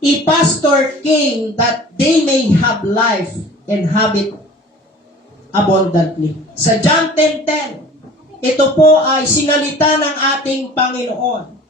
A pastor came that they may have life and have it abundantly. Sa John 10:10, ito po ay sinalita ng ating Panginoon.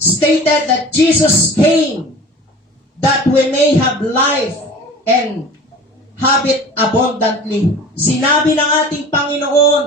Stated that Jesus came that we may have life and have it abundantly. Sinabi ng ating Panginoon,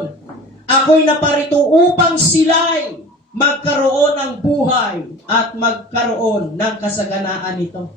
ako'y naparito upang sila'y magkaroon ng buhay at magkaroon ng kasaganaan nito.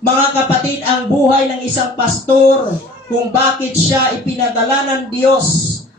Mga kapatid, ang buhay ng isang pastor, kung bakit siya ipinadala ng Diyos,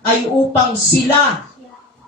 ay upang sila,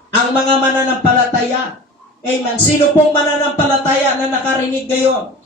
ang mga mananampalataya. Amen. Sino pong mananampalataya na nakarinig ngayon?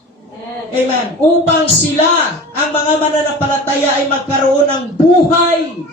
Amen. Upang sila, ang mga mananampalataya, ay magkaroon ng buhay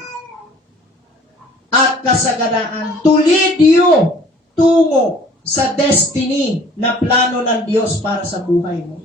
at kasaganaan. To lead you tungo sa destiny na plano ng Diyos para sa buhay mo.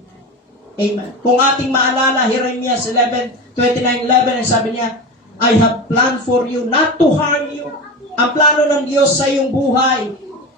Amen. Kung ating maalala, Jeremias 29:11, sabi niya, I have planned for you not to harm you. Ang plano ng Diyos sa iyong buhay,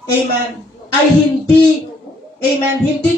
amen, ay hindi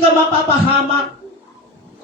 ka mapapahamak.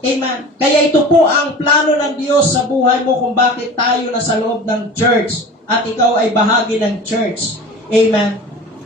Amen. Kaya ito po ang plano ng Diyos sa buhay mo kung bakit tayo nasa loob ng church at ikaw ay bahagi ng church. Amen.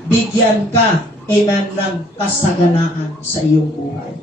Bigyan ka, amen, ng kasaganaan sa iyong buhay.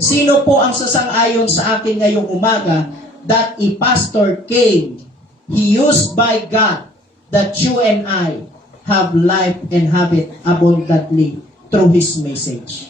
Sino po ang sasang-ayon sa akin ngayong umaga that a pastor came, he used by God, that you and I have life and have it abundantly through His message.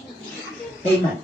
Amen.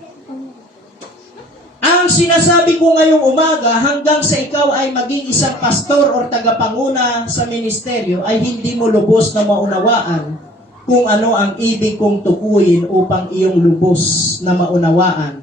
Ang sinasabi ko ngayong umaga, hanggang sa ikaw ay maging isang pastor o tagapanguna sa ministeryo, ay hindi mo lubos na maunawaan kung ano ang ibig kong tukuyin upang iyong lubos na maunawaan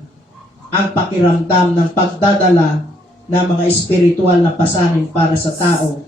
ang pakiramdam ng pagdadala ng mga espiritual na pasanin para sa tao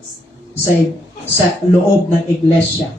sa loob ng iglesia.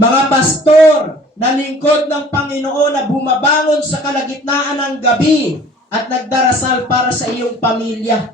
Mga pastor na lingkod ng Panginoon na bumabangon sa kalagitnaan ng gabi at nagdarasal para sa iyong pamilya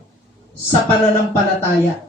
sa pananampalataya.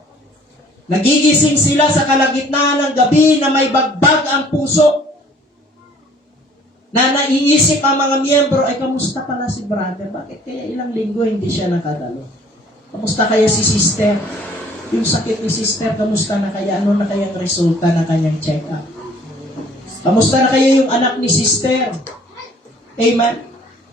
Nagigising sila sa kalagitnaan ng gabi na may bagbag ang puso, na naiisip ang mga miyembro, ay kamusta pala si brother? Bakit kaya ilang linggo hindi siya nakadalo? Kamusta kaya si sister? Yung sakit ni sister, kamusta na kaya? Ano na kaya ang resulta ng kanyang check-up? Kamusta na kaya yung anak ni sister? Amen?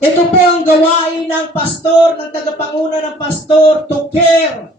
Ito po ang gawain ng pastor, ng tagapanguna ng pastor, to care.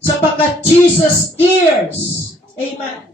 Sapagkat Jesus cares. Amen.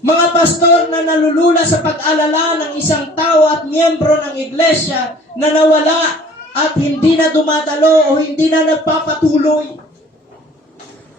Mga pastor na nalulula sa pag-alala ng isang tao at miyembro ng iglesia na nawala at hindi na dumadalo o hindi na nagpapatuloy.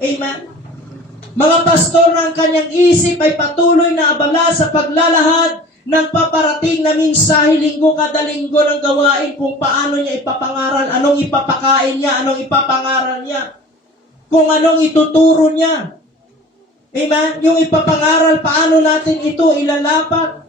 Amen. Mga pastor na ang kanyang isip ay patuloy na abala sa paglalahad ng paparating na mensahe linggo kada linggo ng gawain kung paano niya ipapangaral, anong ipapakain niya, anong ipapangaral niya, kung anong ituturo niya. Amen? Yung ipapangaral, paano natin ito ilalapat.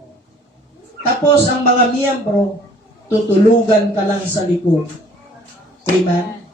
Tapos ang mga miyembro, tutulugan ka lang sa likod. Amen?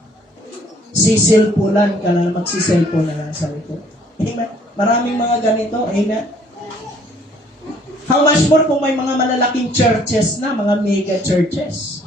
Sisilpulan ka lang, magsiselfon na lang sa likod. Amen? Maraming mga ganito. Amen? How much more kung may mga malalaking churches na, mga mega churches.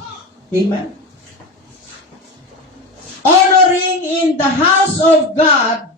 Amen? Honoring in the house of God,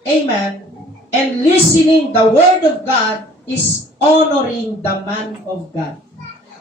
amen, and listening the word of God is honoring the man of God,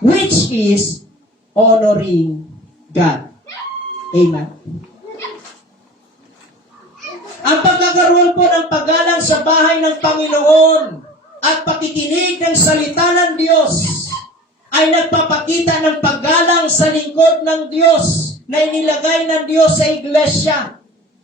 which is honoring God. Amen. Ang pagkakaroon po ng paggalang sa bahay ng Panginoon at pakikinig ng salita ng Diyos ay nagpapakita ng paggalang sa lingkod ng Diyos na inilagay ng Diyos sa iglesia.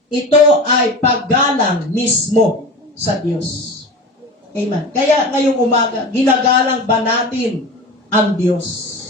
Ito ay paggalang mismo sa Diyos. Amen. Kaya ngayong umaga, ginagalang ba natin ang Diyos?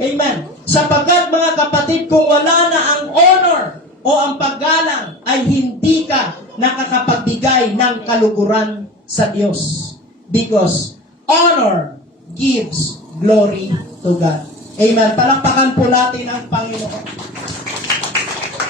Amen. Sapagkat mga kapatid, kung wala na ang honor o ang paggalang, ay hindi ka nakakapagbigay ng kaluguran sa Diyos. Because honor gives glory to God. Amen. Palakpakan po natin ang Panginoon.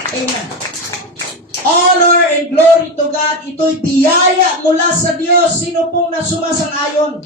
Amen. Honor and glory to God, ito'y biyaya mula sa Diyos. Sino pong nasumasang-ayon?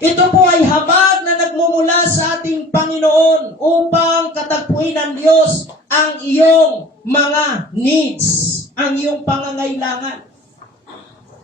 Ito po ay habag na nagmumula sa ating Panginoon upang katagpuin ng Diyos ang iyong mga needs, ang iyong pangangailangan.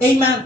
Amen.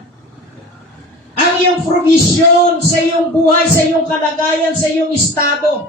Ang iyong provision sa iyong buhay, sa iyong kalagayan, sa iyong estado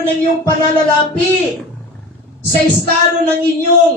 ng iyong pananalapi, sa estado ng inyong,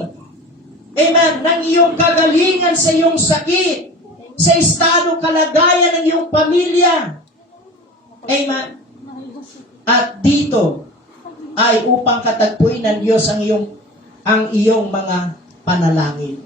amen, ng iyong kagalingan sa iyong sakit, sa estado kalagayan ng iyong pamilya. Amen. At dito ay upang katagpuin ng Diyos ang iyong mga panalangin.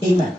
Amen.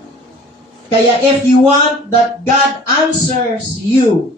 Kaya if you want that God answers you,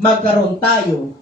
magkaroon tayo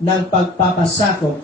ng pagpapasakop,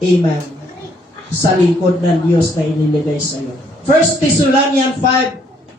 amen, sa lingkod ng Diyos na iniligay sa iyo. 1 Thessalonians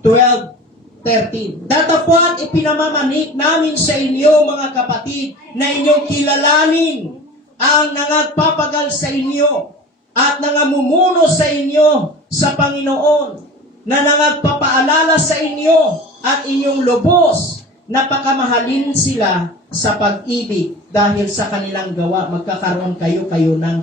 5:12-13. Datapwat ipinamamanik namin sa inyo, mga kapatid, na inyong kilalanin ang nangagpapagal sa inyo at nangamumuno sa inyo sa Panginoon, na nangagpapaalala sa inyo at inyong lubos na pakamahalin sila sa pag-ibig dahil sa kanilang gawa magkakaroon kayo ng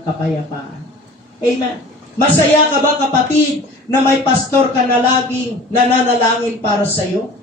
kapayapaan. Amen. Masaya ka ba, kapatid, na may pastor ka na laging nananalangin para sa iyo?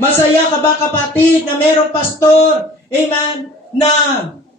Masaya ka ba, kapatid, na mayroong pastor, amen, na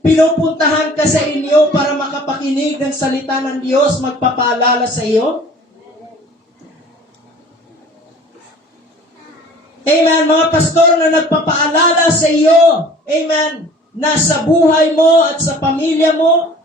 pinupuntahan ka sa inyo para makapakinig ng salita ng Diyos, magpapaalala sa iyo? Amen. Mga pastor na nagpapaalala sa iyo, amen, na sa buhay mo at sa pamilya mo,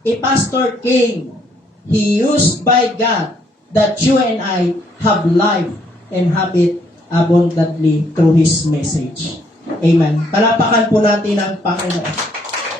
Pastor King, he used by God that you and I have life and have it abundantly through His message. Amen. Palapakan po natin ang Panginoon.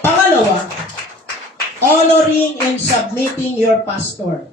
Pangalawa, honoring and submitting your pastor.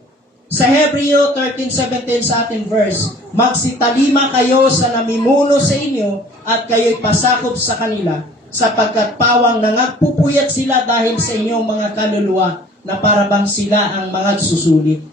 Sa Hebreo 13:17 sa ating verse, magsitalima kayo sa namimuno sa inyo at kayo'y pasakop sa kanila, sapagkat pawang nangagpupuyat sila dahil sa inyong mga kaluluwa na parabang sila ang mga susulit,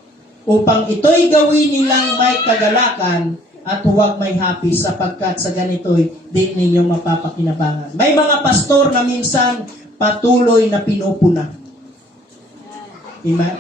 upang ito'y gawin nilang may kagalakan at huwag may happy, sapagkat sa ganito'y di ninyo mapapakinabangan. May mga pastor na minsan patuloy na pinupuna. Amen?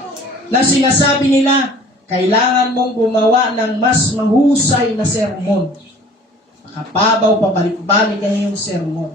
Na sinasabi nila, kailangan mong gumawa ng mas mahusay na sermon. Makapabaw, pabalik-balik ang iyong sermon.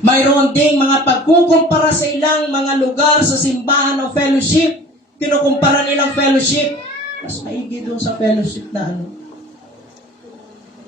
Mayroon ding mga pagkukumpara sa ilang mga lugar sa simbahan o fellowship. Kinukumpara nilang fellowship. Mas maigi doon sa fellowship na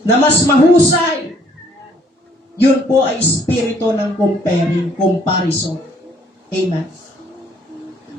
na mas mahusay. Yun po ay espiritu ng comparison. Amen.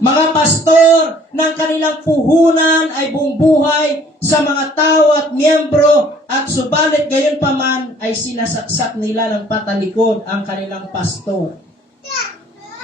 Mga pastor ng kanilang puhunan ay buong buhay sa mga tao at miyembro, at subalit gayon pa man ay sinasaksak nila ng patalikod ang kanilang pastor.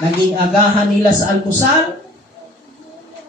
Naging agahan nila sa almusal,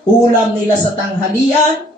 ulam nila sa tanghalian,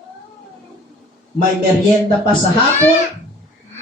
may merienda pa sa hapon,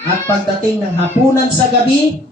at pagdating ng hapunan sa gabi,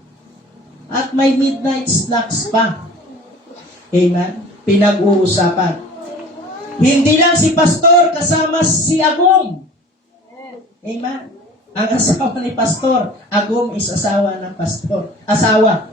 at may midnight snacks pa. Amen? Pinag-uusapan. Hindi lang si pastor, kasama si Agum. Amen? Ang asawa ni pastor, Agum is asawa ng pastor. Asawa.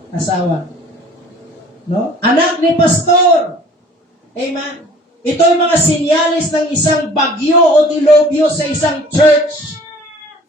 No? Anak ni pastor. Amen? Ito ay mga sinyalis ng isang bagyo o dilubyo sa isang church.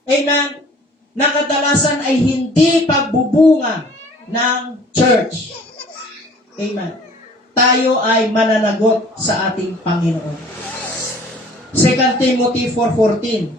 Amen? Na kadalasan ay hindi pagbubunga ng church. Amen? Tayo ay mananagot sa ating Panginoon. 2 Timothy 4:14.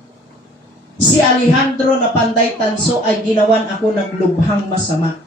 Si Alejandro na panday tanso ay ginawan ako ng lubhang masama.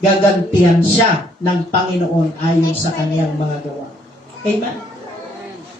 Gagantihan siya ng Panginoon ayon sa kaniyang mga gawa. Amen.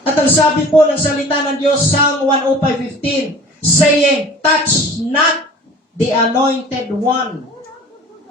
At ang sabi po ng salita ng Diyos, Psalm 105:15, saying, touch not the anointed one.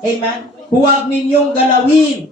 Amen. Huwag ninyong galawin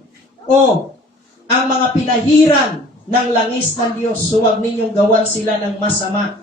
ang mga pinahiran ng langis ng Diyos. Huwag ninyong gawan sila ng masama.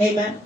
Amen.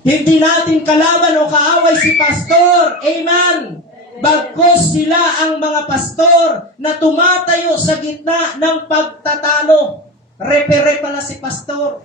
Hindi natin kalaban o kaaway si pastor. Amen. Bagkus sila ang mga pastor na tumatayo sa gitna ng pagtatalo. Repere pala si pastor.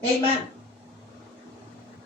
Amen.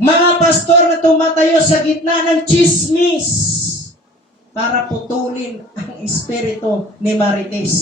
Mga pastor na tumatayo sa gitna ng chismis. para putulin ang espiritu ni Marites.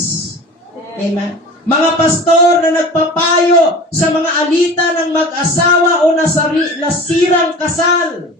Amen. Mga pastor na nagpapayo sa mga alita ng mag-asawa o nasirang kasal.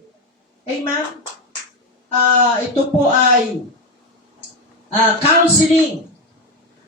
Amen. Ito po ay counseling.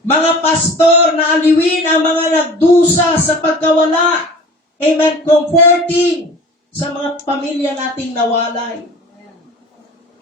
Mga pastor na aliwin ang mga nagdusa sa pagkawala. Amen. Comforting sa mga pamilya nating nawalay.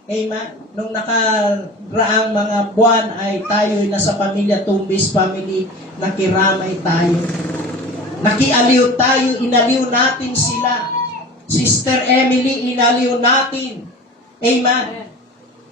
Amen. Nung nakaraang mga buwan ay tayo nasa pamilya Tumbis family, nakiramay tayo. Nakialiw tayo, inaliw natin sila. Sister Emily, inaliw natin. Amen.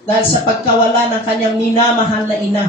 Dahil sa pagkawala ng kanyang minamahal na ina.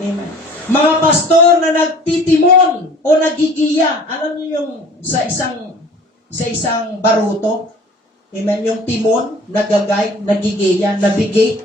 Amen. Mga pastor na nagtitimon o nagigiya. Alam niyo yung sa isang baruto? Amen. Yung timon, nagagay, nagigiya, nabigay.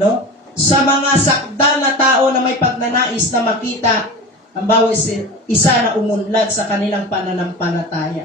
No? Sa mga sakdal na tao na may pagnanais na makita ang bawat isa na umunlad sa kanilang pananampalataya.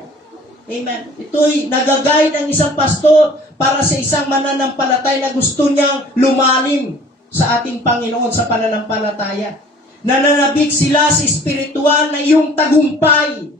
Amen. Ito'y nagagay ng isang pastor para sa isang mananampalataya na gusto niyang lumalim sa ating Panginoon sa pananampalataya. Nananabik sila sa espiritual na iyong tagumpay.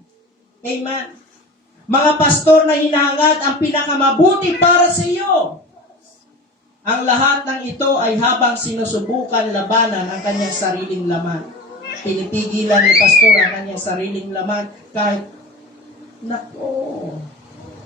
Amen. Mga pastor na hinahangad ang pinakamabuti para sa iyo. Ang lahat ng ito ay habang sinusubukan labanan ang kanyang sariling laman. Pinipigilan ni pastor ang kanyang sariling laman kahit, nako,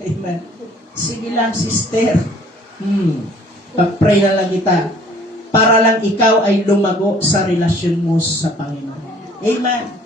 amen. Sige lang, sister. Pag-pray na lang kita. Para lang ikaw ay lumago sa relasyon mo sa Panginoon. Amen.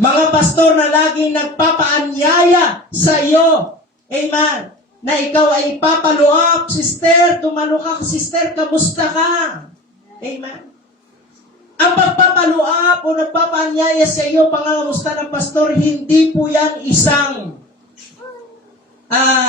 Mga pastor na laging nagpapaanyaya sa iyo. Amen. Na ikaw ay ipapalo-up, sister, tumalo ka, sister, kamusta ka? Amen. Ang pagpapalo-up o nagpapaanyaya sa iyo, pangangamusta ng pastor, hindi po yan isang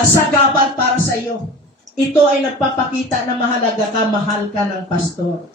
sagabal para sa iyo. Ito ay nagpapakita na mahalaga ka, mahal ka ng pastor.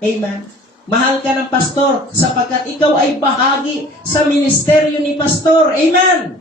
Amen. Mahal ka ng pastor sapagkat ikaw ay bahagi sa ministeryo ni pastor. Amen.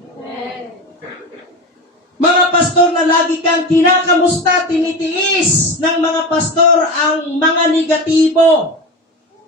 Mga pastor na lagi kang kinakamusta, tinitiis ng mga pastor ang mga negatibo.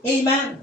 Amen.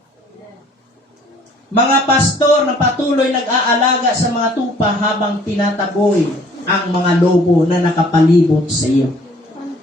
Mga pastor na patuloy nag-aalaga sa mga tupa habang tinataboy ang mga lobo na nakapalibot sa iyo.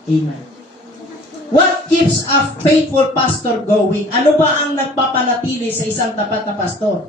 Amen. What keeps a faithful pastor going? Ano ba ang nagpapanatili sa isang tapat na pastor?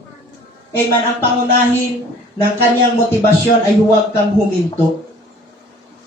Amen. Ang pangunahin ng kanyang motibasyon ay huwag kang huminto.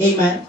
Amen.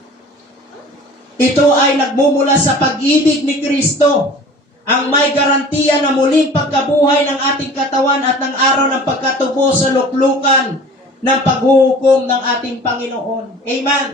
Ito ay nagmumula sa pag-ibig ni Kristo. Ang may garantiya na muling pagkabuhay ng ating katawan at ng araw ng pagkatubo sa luklukan ng paghuhukom ng ating Panginoon. Amen.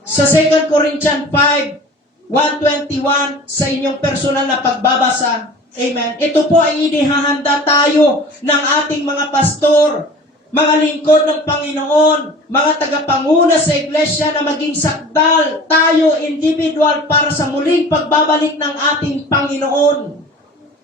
Sa 2 Corinthians 5:1-21, sa inyong personal na pagbabasa, amen, ito po ay inihahanda tayo ng ating mga pastor, mga lingkod ng Panginoon, mga tagapanguna sa iglesia na maging sakdal tayo individual para sa muling pagbabalik ng ating Panginoon.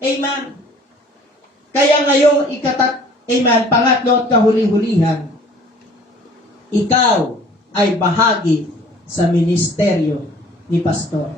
Amen. Kaya ngayon, amen, pangatlo at kahuli-hulihan, ikaw ay bahagi sa ministeryo ni pastor.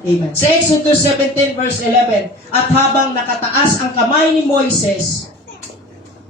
Amen. Sa Exodus 17 verse 11, at habang nakataas ang kamay ni Moises,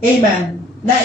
amen, na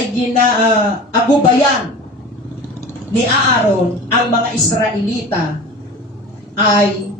agubayan ni Aaron ang mga Israelita ay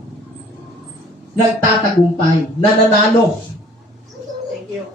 nagtatagumpay, nananalo. Thank you.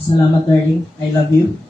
Salamat, darling. I love you.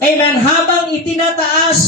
Amen. Habang itinataas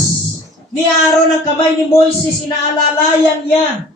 ni Aaron ang kamay ni Moises, inaalalayan niya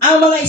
ang mga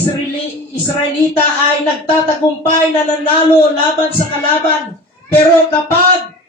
Israelita ay nagtatagumpay na nanalo laban sa kalaban. Pero kapag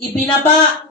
ibinaba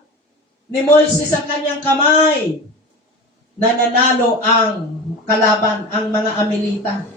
ni Moises ang kanyang kamay, nananalo ang kalaban, ang mga Amalita.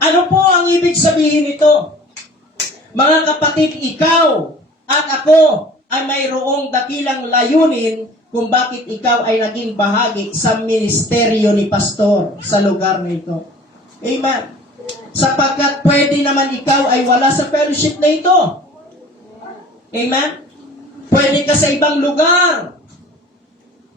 Ano po ang ibig sabihin nito? Mga kapatid, ikaw at ako ay mayroong dakilang layunin kung bakit ikaw ay naging bahagi sa ministeryo ni pastor sa lugar na ito. Amen. Sapagkat pwede naman ikaw ay wala sa fellowship na ito. Amen. Pwede ka sa ibang lugar,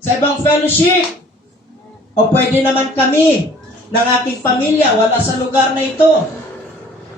sa ibang fellowship. O pwede naman kami ng aking pamilya, wala sa lugar na ito.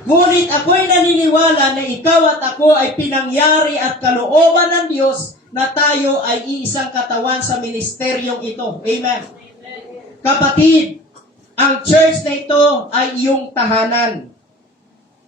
Ngunit ako'y naniniwala na ikaw at ako ay pinangyari at kalooban ng Diyos na tayo ay iisang katawan sa ministeryong ito. Amen. Kapatid, ang church na ito ay iyong tahanan.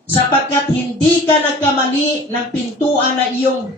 Sapagkat hindi ka nagkamali ng pintuan na iyong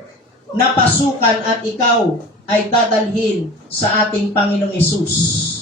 napasukan at ikaw ay dadalhin sa ating Panginoong Hesus.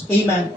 Amen.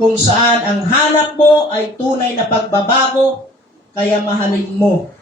Kung saan ang hanap mo ay tunay na pagbabago, kaya mahalin mo,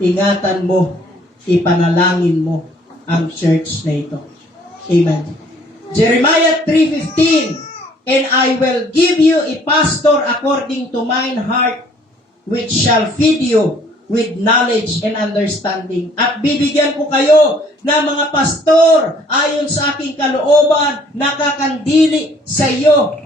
ingatan mo, ipanalangin mo ang church na ito. Amen. Jeremiah 3:15, and I will give you a pastor according to mine heart, which shall feed you with knowledge and understanding. At bibigyan ko kayo ng mga pastor ayon sa aking kalooban, nakakandili sa iyo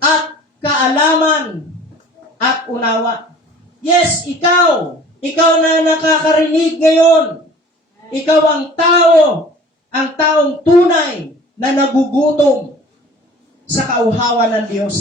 at kaalaman at unawa. Yes, ikaw na nakakarinig ngayon. Ikaw ang taong tunay na nagugutom sa kauhawan ng Diyos.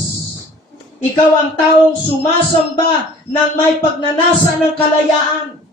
Ikaw ang taong sumasamba ng may pagnanasa ng kalayaan.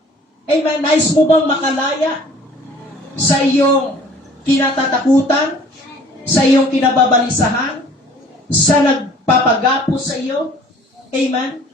Amen. Nais mo bang makalaya sa iyong kinatatakutan, sa iyong kinababalisahan, sa nagpapagapo sa iyo? Amen.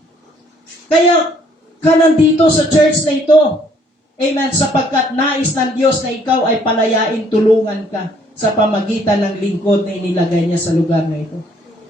Kaya ka nandito sa church na ito. Amen. Sapagkat nais ng Diyos na ikaw ay palayain, tulungan ka sa pamagitan ng lingkod na inilagay niya sa lugar na ito.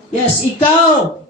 Yes, ikaw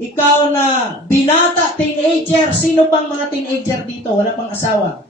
na binata, teenager, sino bang mga teenager dito? Wala pang asawa.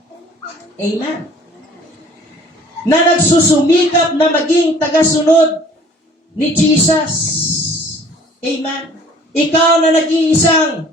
Amen. Na nagsusumikap na maging tagasunod ni Jesus. Amen. Ikaw na nag-iisang,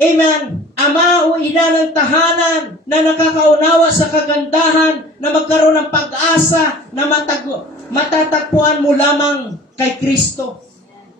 amen, ama o ina ng tahanan na nakakaunawa sa kagandahan, na magkaroon ng pag-asa, na matatagpuan mo lamang kay Kristo.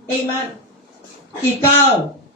Amen. Ikaw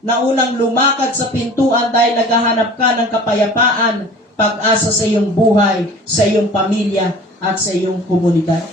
na unang lumakad sa pintuan dahil naghahanap ka ng kapayapaan, pag-asa sa iyong buhay, sa iyong pamilya, at sa iyong komunidad.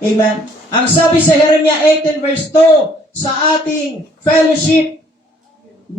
Amen. Ang sabi sa Jeremiah 18 verse 2 sa ating fellowship,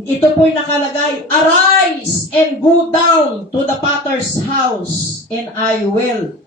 ito po'y nakalagay, arise and go down to the potter's house, and I will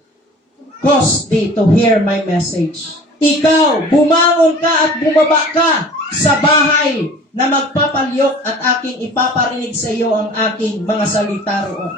cause thee to hear my message. Ikaw, bumangon ka at bumaba ka sa bahay na magpapalyok at aking ipaparinig sa iyo ang aking mga salita roon.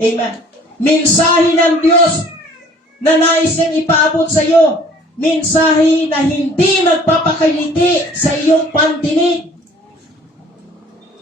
Amen. Mensahe ng Diyos na nais niyang ipaabot sa iyo. Mensahe na hindi magpapakiliti sa iyong pandinig,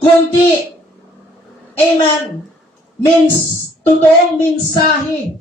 kundi, amen, totoong mensahe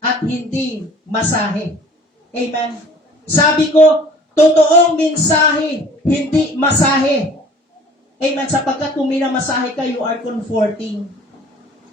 at hindi masahe. Amen. Sabi ko, totoong mensahe, hindi masahe. Amen. Sapagkat kung minamasahe ka, you are comforting.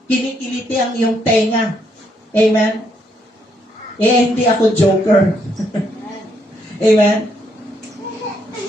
Kinikiliti ang iyong tenga. Amen. Hindi ako joker. Amen.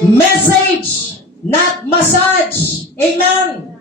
Message, not massage. Amen.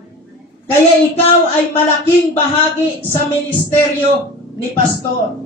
Kaya ikaw ay malaking bahagi sa ministeryo ni pastor.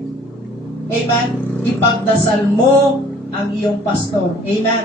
Amen. Ipagdasal mo ang iyong pastor. Amen.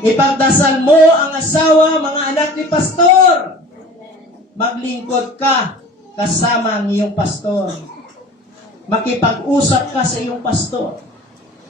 Ipagdasal mo ang asawa, mga anak ni pastor. Maglingkod ka kasama ang iyong pastor. Makipag-usap ka sa iyong pastor.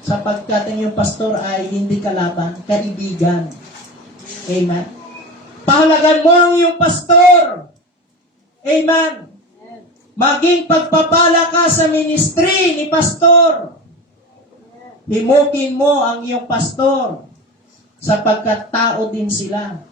Sapagkat ang iyong pastor ay hindi kalaban, kaibigan. Amen. Pahalagan mo ang iyong pastor. Amen. Maging pagpapala ka sa ministry ni pastor. Himukin mo ang iyong pastor sapagkat tao din sila.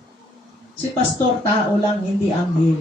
Si pastor tao lang, hindi anghel.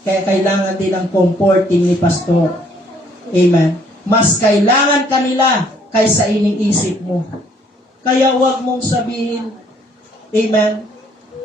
Kaya kailangan din ang comforting ni pastor. Amen. Mas kailangan kanila kaysa iniisip mo. Kaya huwag mong sabihin, amen,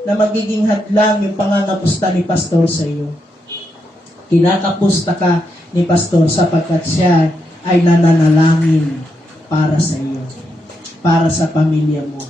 na magiging hadlang yung pangangapusta ni pastor sa iyo. Kinakapusta ka ni pastor sapagkat siya ay nananalangin para sa iyo, para sa pamilya mo,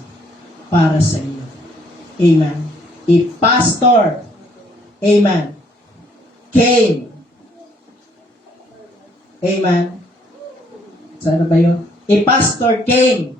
para sa iyo. Amen. If pastor, amen, came, amen, sana ba yun? A pastor came,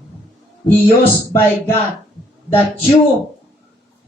he used by God, that you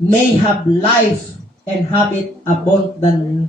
may have life and have it abundantly.